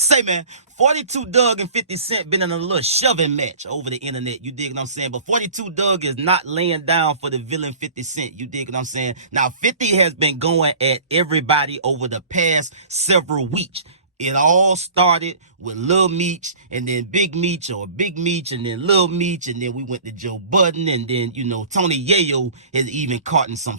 Say, man, 42 Dugg and 50 Cent been in a little shoving match over the internet. You dig what I'm saying? But 42 Dugg is not laying down for the villain 50 Cent. You dig what I'm saying? Now, 50 has been going at everybody over the past several weeks. It all started with Lil Meech and then Big Meech, or Big Meech and then Lil Meech, and then we went to Joe Budden, and then, you know, Tony Yayo has even caught in some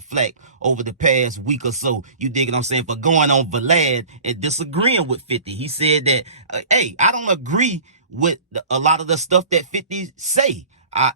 flack over the past week or so. You dig what I'm saying? For going on Vlad and disagreeing with 50. He said that, hey, I don't agree with a lot of the stuff that 50 say.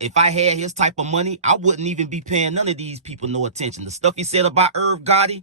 If I had his type of money, I wouldn't even be paying none of these people no attention. The stuff he said about Irv Gotti,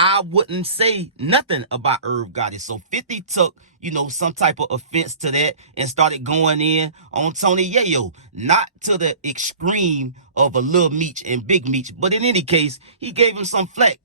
I wouldn't say nothing about Irv Gotti. So 50 took, you know, some type of offense to that and started going in on Tony Yayo. Not to the extreme of a Lil Meech and Big Meech, but in any case, he gave him some flack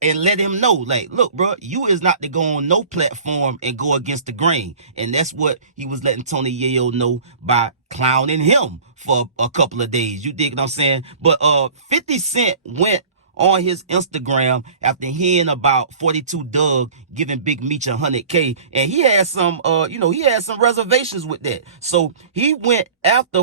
and let him know, like, look, bro, you is not to go on no platform and go against the grain. And that's what he was letting Tony Yayo know by clowning him for a couple of days. You dig what I'm saying? But 50 Cent went on his Instagram after hearing about 42 Dugg giving Big Meech 100K, and he had some he had some reservations with that. So he went after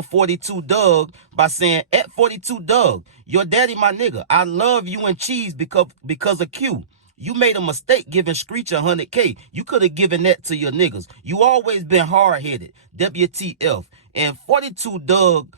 42 Dugg by saying, at 42 Dugg, your daddy my nigga, I love you and cheese because of Q. You made a mistake giving Screech 100K. You could have given that to your niggas. You always been hard-headed. WTF. And 42 Dugg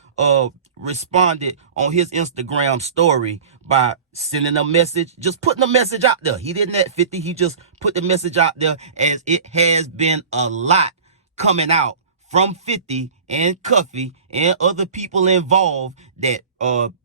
responded on his Instagram story by sending a message, just putting a message out there. He didn't at 50, he just put the message out there, as it has been a lot coming out from 50 and Cuffy and other people involved that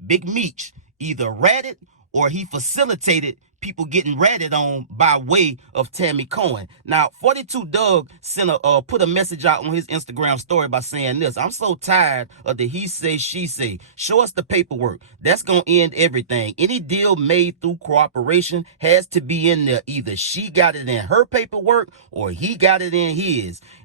Big Meech either ratted or he facilitated people getting ratted on by way of Tammy Cohen. Now, 42 Dugg sent put a message out on his Instagram story by saying this: I'm so tired of the he say, she say. Show us the paperwork. That's going to end everything. Any deal made through cooperation has to be in there. Either she got it in her paperwork or he got it in his.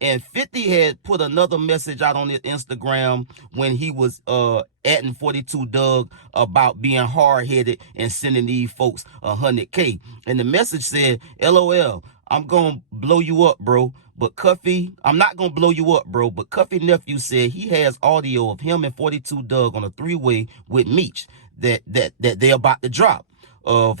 And 50 had put another message out on his Instagram when he was atting 42 Dugg about being hard-headed and sending these folks 100K. And the message said, LOL, I'm going to blow you up, bro. But Cuffy, I'm not going to blow you up, bro. But Cuffy nephew said he has audio of him and 42 Dugg on a three-way with Meech that they're about to drop, of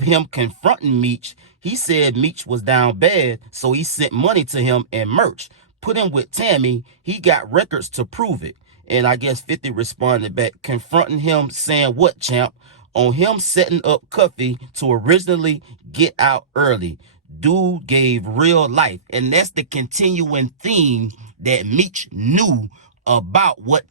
him confronting Meech. He said Meech was down bad, so he sent money to him and merch. Put him with Tammy, he got records to prove it. And I guess 50 responded back, confronting him, saying, what, champ? On him setting up Cuffy to originally get out early. Dude gave real life. And that's the continuing theme that Meech knew about what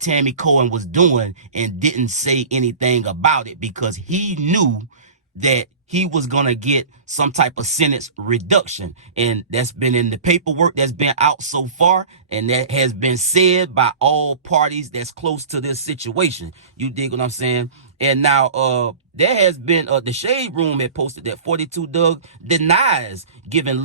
Tammy Cohen was doing and didn't say anything about it, because he knew that he was going to get some type of sentence reduction. And that's been in the paperwork that's been out so far. And that has been said by all parties that's close to this situation. You dig what I'm saying? And now there has been, the Shade Room had posted that 42 Dugg denies giving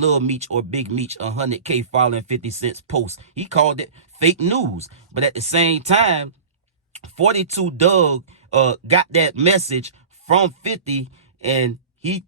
Lil Meech or Big Meech 100K following 50 Cent's post. He called it fake news. But at the same time, 42 Dugg got that message from 50, and he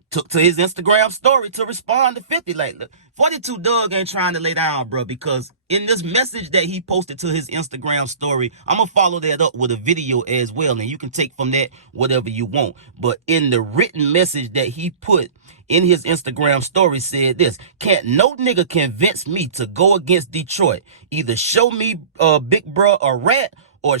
took to his Instagram story to respond to 50. Like, look, 42 Dugg ain't trying to lay down, bro, because in this message that he posted to his Instagram story, I'm going to follow that up with a video as well, and you can take from that whatever you want. But in the written message that he put in his Instagram story said this: can't no nigga convince me to go against Detroit. Either show me big bro a rat or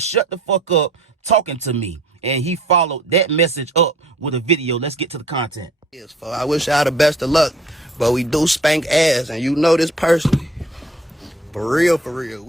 shut the fuck up talking to me. And he followed that message up with a video. Let's get to the content. I wish y'all the best of luck, but we do spank ass, and you know this personally. For real, for real.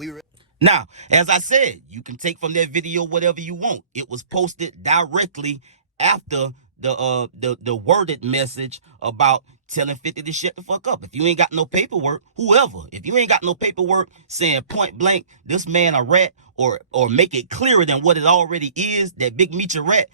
Now, as I said, you can take from that video whatever you want. It was posted directly after the worded message about telling 50 to shut the fuck up. If you ain't got no paperwork, whoever, if you ain't got no paperwork saying point blank, this man a rat, or make it clearer than what it already is, that Big Meech a rat,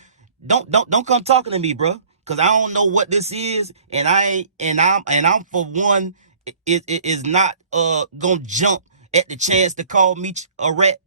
don't come talking to me, bro. Cause I don't know what this is, and I'm for one, it is not gonna jump at the chance to call Meech a rat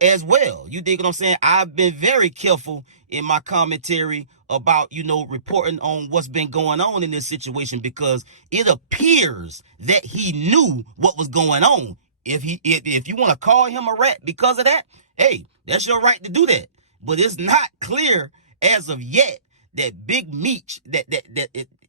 as well. You dig what I'm saying? I've been very careful in my commentary about, you know, reporting on what's been going on in this situation, because it appears that he knew what was going on. If you want to call him a rat because of that, hey, that's your right to do that. But it's not clear as of yet that Big Meech,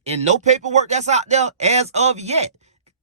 in no paperwork that's out there as of yet,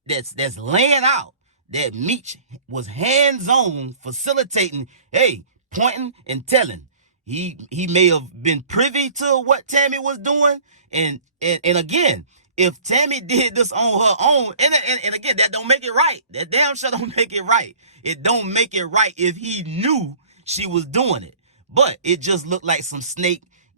that's laying out that Meech was hands-on facilitating, hey, pointing and telling. He may have been privy to what Tammy was doing. And again, if Tammy did this on her own, and again, that don't make it right. That damn sure don't make it right. It don't make it right if he knew she was doing it. But it just looked like some snake,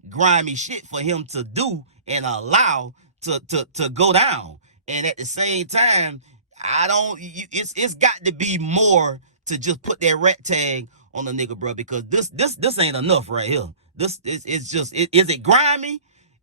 grimy shit for him to do and allow to go down. And at the same time, it's got to be more to just put that rat tag on the nigga, bro, because this ain't enough right here. This is just, is it grimy?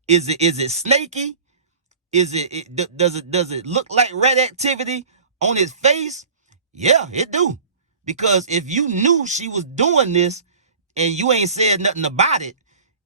Is it snaky? Does it look like rat activity on his face? Yeah, it do. Because if you knew she was doing this and you ain't said nothing about it,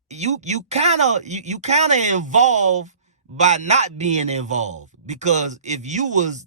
you kind of involved by not being involved. Because if you was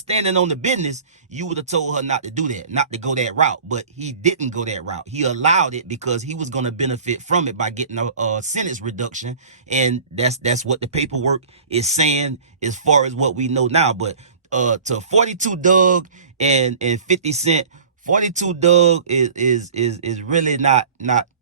standing on the business, you would have told her not to do that, not to go that route. But he didn't go that route. He allowed it because he was going to benefit from it by getting a sentence reduction, and that's what the paperwork is saying as far as what we know now. But to 42 Dugg and 50 Cent, 42 Dugg is really not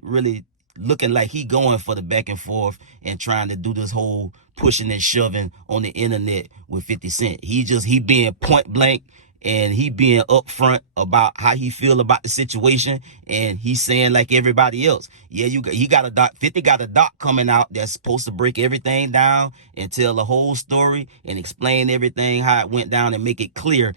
really looking like he going for the back and forth and trying to do this whole pushing and shoving on the internet with 50 Cent. He being point blank, and he being upfront about how he feel about the situation, and he's saying like everybody else, yeah, he got a doc. 50 got a doc coming out that's supposed to break everything down and tell the whole story and explain everything, how it went down, and make it clear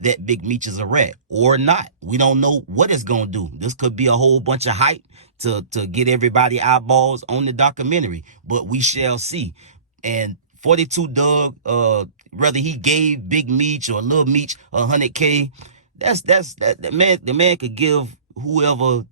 that Big Meech is a rat or not. We don't know what it's gonna do. This could be a whole bunch of hype to get everybody eyeballs on the documentary, but we shall see. And 42 Dugg, whether he gave Big Meech or Lil Meech $100K, the man could give whoever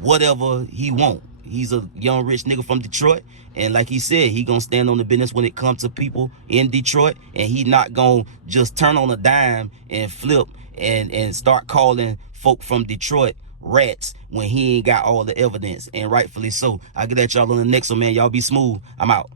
whatever he want. He's a young rich nigga from Detroit, and like he said, he gonna stand on the business when it comes to people in Detroit, and he not gonna just turn on a dime and flip and start calling folk from Detroit rats when he ain't got all the evidence, and rightfully so. I'll get at y'all on the next one, man. Y'all be smooth. I'm out.